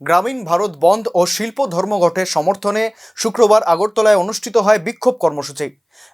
গ্রামীণ ভারত বন্ধ ও শিল্প ধর্মঘটের সমর্থনে শুক্রবার আগরতলায় অনুষ্ঠিত হয় বিক্ষোভ কর্মসূচি।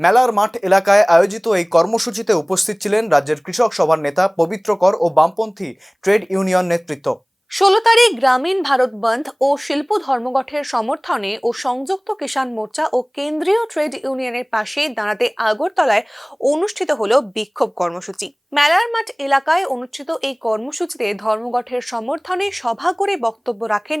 মেলার মাঠ এলাকায় আয়োজিত এই কর্মসূচিতে উপস্থিত ছিলেন রাজ্যের কৃষক সভার নেতা পবিত্র কর ও বামপন্থী ট্রেড ইউনিয়ন নেতৃত্ব। 16 তারিখ গ্রামীণ ভারত বন্ধ ও শিল্প ধর্মঘটের সমর্থনে ও সংযুক্ত কিষাণ মোর্চা ও কেন্দ্রীয় ট্রেড ইউনিয়নের পাশে দাঁড়াতে আগরতলায় অনুষ্ঠিত হলো বিক্ষোভ কর্মসূচি। মেলার মাঠ এলাকায় অনুষ্ঠিত এই কর্মসূচিতে ধর্মঘটের সমর্থনে সভা করে বক্তব্য রাখেন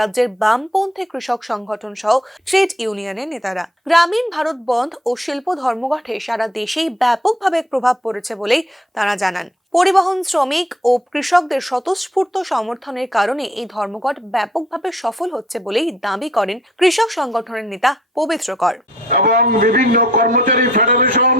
রাজ্যের বামপন্থী কৃষক সংগঠন সহ ট্রেড ইউনিয়নের নেতারা। গ্রামীণ ভারত বন্ধ ও শিল্প ধর্মঘটে সারা দেশেই ব্যাপকভাবে প্রভাব পড়েছে বলেই তারা জানান। পরিবহন শ্রমিক ও কৃষকদের স্বতঃস্ফূর্ত সমর্থনের কারণে এই ধর্মঘট ব্যাপকভাবে সফল হচ্ছে বলেই দাবি করেন কৃষক সংগঠনের নেতা পবিত্র কর। এবং বিভিন্ন কর্মচারী ফেডারেশন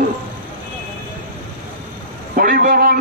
পরিবহন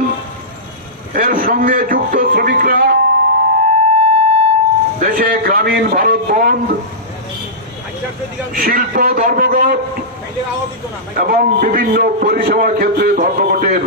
এর সঙ্গে যুক্ত শ্রমিকরা দেশে গ্রামীণ ভারত বন্ধ, শিল্প ধর্মঘট এবং বিভিন্ন পরিষেবা ক্ষেত্রে ধর্মঘটের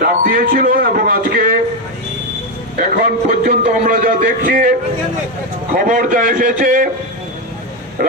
ডাক দিয়েছিল। এবং আজকে এখন পর্যন্ত আমরা যা দেখছি, খবর যা এসেছে,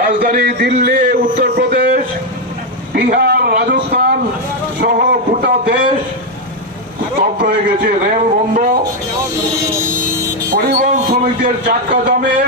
রাজধানী দিল্লি, উত্তরপ্রদেশ, বিহার, রাজস্থান সহ গোটা দেশ স্তব্ধ হয়ে গেছে। রেল বন্ধ, পরিবহন শ্রমিকদের চাক্কা জামের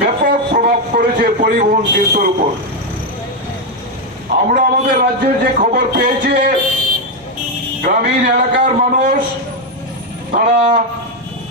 ব্যাপক প্রভাব পড়েছে পরিবহন শিল্পের উপর। আমরা আমাদের রাজ্যের যে খবর পেয়েছি, গ্রামীণ এলাকার মানুষ তারা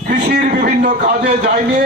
কৃষির বিভিন্ন কাজে যায়নি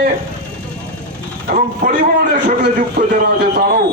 এবং পরিবহনের সঙ্গে যুক্ত যারা আছে তারাও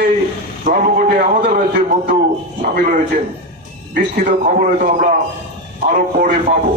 এই ধর্মঘটে আমাদের রাজ্যের মধ্যেও সামিল হয়েছেন। বিস্তৃত খবর হয়তো আমরা আরো পরে পাবো।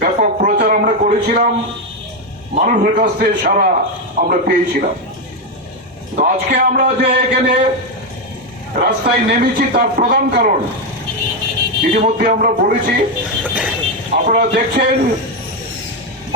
ব্যাপক প্রচার আমরা করেছিলাম, মানুষের কাছ থেকে সারা আমরা পেয়েছিলাম। তো আজকে আমরা যে এখানে রাস্তায় নেমেছি তার প্রধান কারণ ইতিমধ্যে আমরা বলেছি, আপনারা দেখছেন।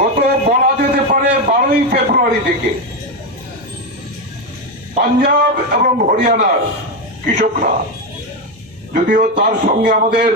গত বলা যেতে পারে 12ই ফেব্রুয়ারি থেকে পাঞ্জাব এবং হরিয়ানার কৃষকরা, যদিও তার সঙ্গে আমাদের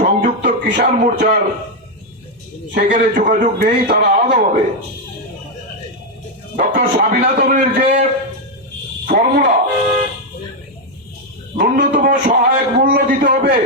সংযুক্ত কিষাণ মোর্চার সেখানে যোগাযোগ নেই, তারা আলাদাভাবে ডক্টর স্বামীনাথনের যে ফর্মুলা, ন্যূনতম সহায়ক মূল্য দিতে হবে,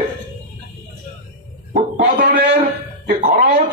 উৎপাদনের যে খরচ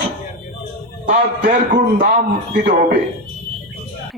তার 1.5 গুণ দাম দিতে হবে।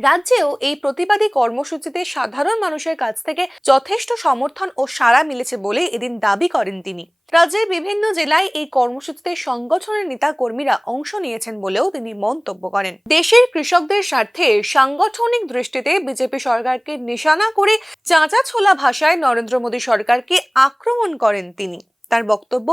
রাজ্যেও এই প্রতিবাদী কর্মসূচিতে সাধারণ মানুষের কাছ থেকে যথেষ্ট সমর্থন ও সাড়া মিলেছে বলে এদিন দাবি করেন তিনি। রাজ্যের বিভিন্ন জেলায় এই কর্মসূচিতে সংগঠনের নেতা কর্মীরা অংশ নিয়েছেন বলেও তিনি মন্তব্য করেন। দেশের কৃষকদের স্বার্থে সাংগঠনিক দৃষ্টিতে বিজেপি সরকারকে নিশানা করে চাঁচা ছোলা ভাষায় নরেন্দ্র মোদী সরকারকে আক্রমণ করেন তিনি। তার বক্তব্য,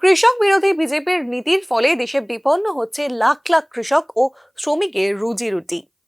কৃষক বিরোধী বিজেপির নীতির ফলে দেশে বিপন্ন হচ্ছে লাখ লাখ কৃষক ও শ্রমিকের রুজি রুটি।